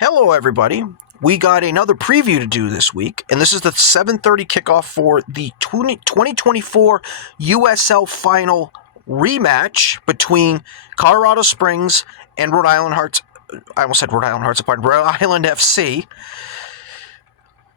Hello, everybody. We got another preview to do this week, and this is the 7:30 kickoff for the 2024 USL final rematch between Colorado Springs and Rhode Island Hearts. I almost said Rhode Island Hearts, pardon, Rhode Island FC.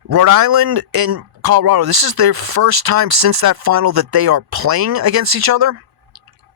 Rhode Island and Colorado, this is their first time since that final that they are playing against each other.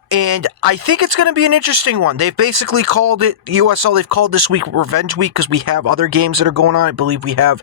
And I think it's going to be an interesting one. They've basically called it, USL, they've called this week Revenge Week because we have other games that are going on. I believe we have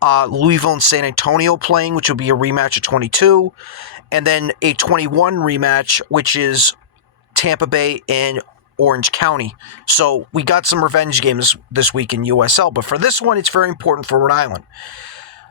Louisville and San Antonio playing, which will be a rematch of 22. And then a 21 rematch, which is Tampa Bay and Orange County. So we got some revenge games this week in USL. But for this one, it's very important for Rhode Island.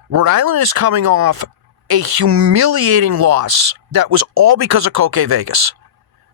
Rhode Island is coming off a humiliating loss that was all because of Koke Vegas.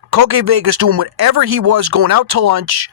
Koke Vegas doing whatever he was, going out to lunch.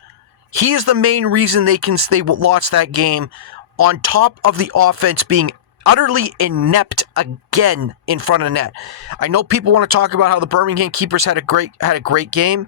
He is the main reason they lost that game, on top of the offense being utterly inept again in front of net. I know people want to talk about how the Birmingham keepers had a great game.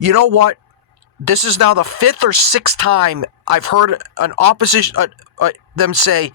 You know what? This is now the fifth or sixth time I've heard an opposition them say,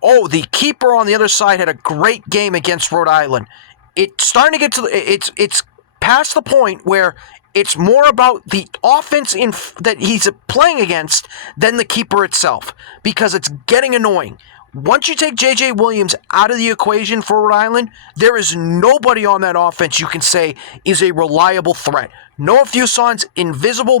"Oh, the keeper on the other side had a great game against Rhode Island." It's starting to get to it's past the point where it's more about the offense that he's playing against than the keeper itself, because it's getting annoying. Once you take J.J. Williams out of the equation for Rhode Island, there is nobody on that offense you can say is a reliable threat. Noah Fuson's invisible,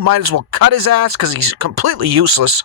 might as well cut his ass because he's completely useless.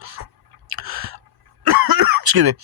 Excuse me.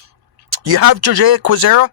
You have Jose Quezera,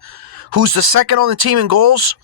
who's the second on the team in goals.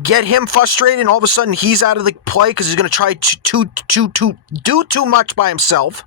Get him frustrated, and all of a sudden he's out of the play because he's going to try to do too much by himself.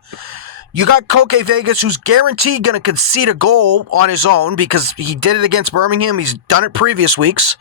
You got Koke Vegas, who's guaranteed going to concede a goal on his own because he did it against Birmingham. He's done it previous weeks.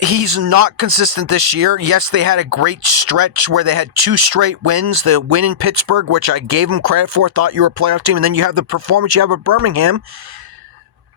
He's not consistent this year. Yes, they had a great stretch where they had 2 straight wins. The win in Pittsburgh, which I gave them credit for, thought you were a playoff team. And then you have the performance you have at Birmingham,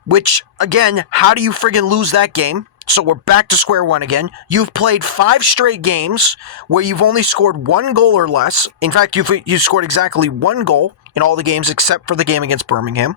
which, again, how do you friggin' lose that game? So we're back to square one again. You've played 5 straight games where you've only scored 1 goal or less. In fact, you've scored exactly 1 goal in all the games except for the game against Birmingham.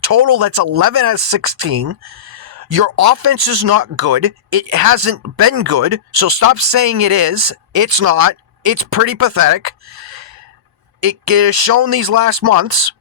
Total, that's 11 out of 16. Your offense is not good. It hasn't been good, so stop saying it is. It's not. It's pretty pathetic. It has shown these last months.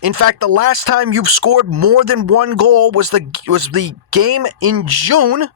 In fact, the last time you've scored more than 1 goal was the game in June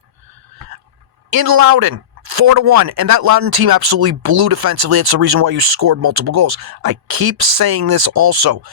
in Loudoun, 4-1, and that Loudoun team absolutely blew defensively. It's the reason why you scored multiple goals. I keep saying this also.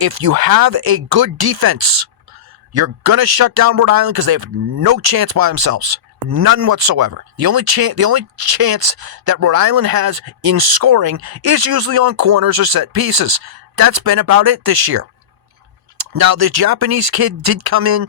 If you have a good defense, you're going to shut down Rhode Island because they have no chance by themselves. None whatsoever. The only chance that Rhode Island has in scoring is usually on corners or set pieces. That's been about it this year. Now, the Japanese kid did come in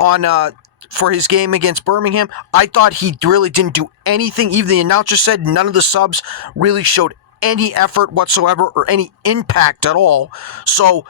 on for his game against Birmingham. I thought he really didn't do anything. Even the announcer said none of the subs really showed any effort whatsoever or any impact at all. So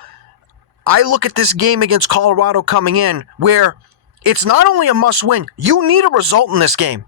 I look at this game against Colorado coming in where it's not only a must-win, you need a result in this game.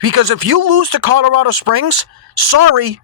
Because if you lose to Colorado Springs, sorry,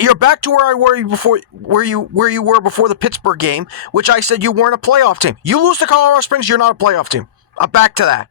you're back to where you were before the Pittsburgh game, which I said you weren't a playoff team. You lose to Colorado Springs, you're not a playoff team. I'm back to that.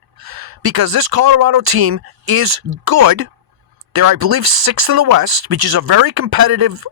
Because this Colorado team is good. They're, I believe, 6th in the West, which is a very competitive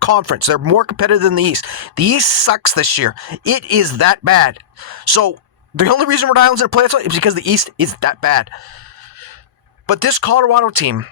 conference. They're more competitive than the East. The East sucks this year. It is that bad. So the only reason Rhode Island's in a playoff is because the East is that bad. But this Colorado team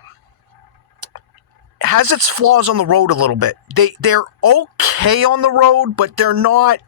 has its flaws on the road a little bit. They're okay on the road, but they're not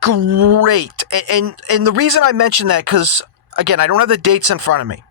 great. And the reason I mention that, because again, I don't have the dates in front of me,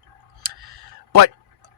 but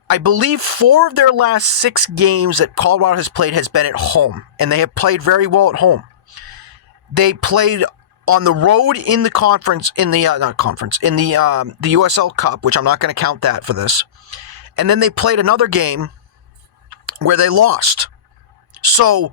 I believe 4 of their last 6 games that Colorado has played has been at home, and they have played very well at home. They played on the road in the conference, in the USL Cup, which I'm not going to count that for this. And then they played another game where they lost. So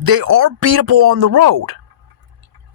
they are beatable on the road.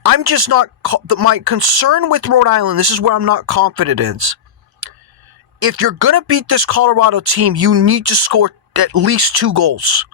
I'm just not, my concern with Rhode Island, this is where I'm not confident is, if you're going to beat this Colorado team, you need to score at least 2 goals.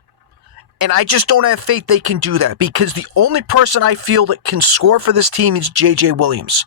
And I just don't have faith they can do that because the only person I feel that can score for this team is J.J. Williams.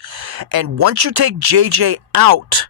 And once you take J.J. out,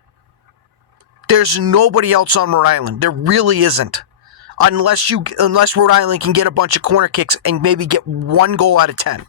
there's nobody else on Rhode Island. There really isn't. Unless Rhode Island can get a bunch of corner kicks and maybe get 1 goal out of 10.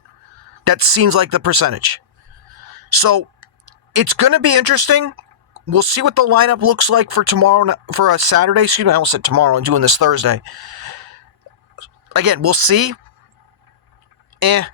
That seems like the percentage. So it's going to be interesting. We'll see what the lineup looks like for tomorrow, for a Saturday. Excuse me, I almost said tomorrow. I'm doing this Thursday. Again, we'll see. Like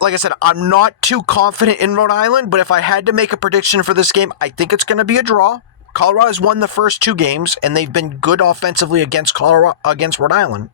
I said, I'm not too confident in Rhode Island, but if I had to make a prediction for this game, I think it's going to be a draw. Colorado has won the first 2 games, and they've been good offensively against Rhode Island.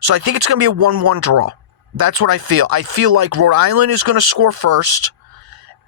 So I think it's going to be a 1-1 draw. That's what I feel. I feel like Rhode Island is going to score first,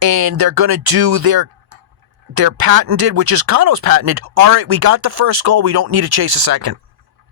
and they're going to do their patented, which is Cano's patented. All right, we got the first goal. We don't need to chase a second.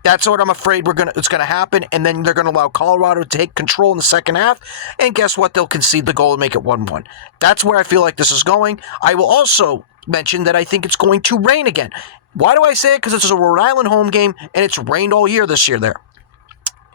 That's what I'm afraid it's going to happen, and then they're going to allow Colorado to take control in the second half, and guess what? They'll concede the goal and make it 1-1. That's where I feel like this is going. I will also mention that I think it's going to rain again. Why do I say it? Because it's a Rhode Island home game, and it's rained all year this year there.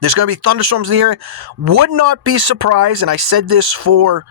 There's going to be thunderstorms in the area. Would not be surprised, and I said this for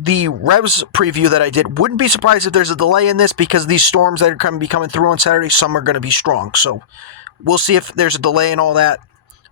the Revs preview that I did, wouldn't be surprised if there's a delay in this because these storms that are going to be coming through on Saturday, some are going to be strong. So we'll see if there's a delay and all that.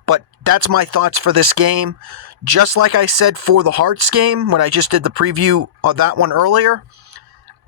But that's my thoughts for this game. Just like I said for the Hearts game, when I just did the preview of that one earlier,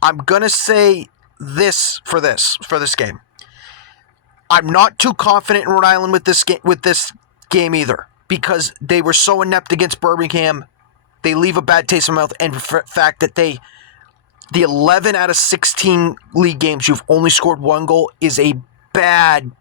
I'm going to say this for this game. I'm not too confident in Rhode Island with this game either because they were so inept against Birmingham. They leave a bad taste in my mouth, and the fact that the 11 out of 16 league games you've only scored 1 goal is a bad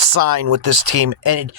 sign with this team. And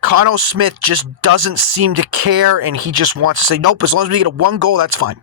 Cano Smith just doesn't seem to care, and he just wants to say, nope, as long as we get a 1 goal, that's fine.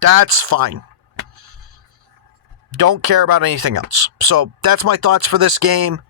That's fine. Don't care about anything else. So that's my thoughts for this game.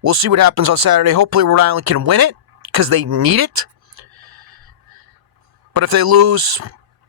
We'll see what happens on Saturday. Hopefully Rhode Island can win it because they need it. But if they lose,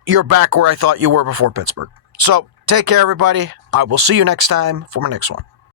you're back where I thought you were before Pittsburgh. So take care, everybody. I will see you next time for my next one.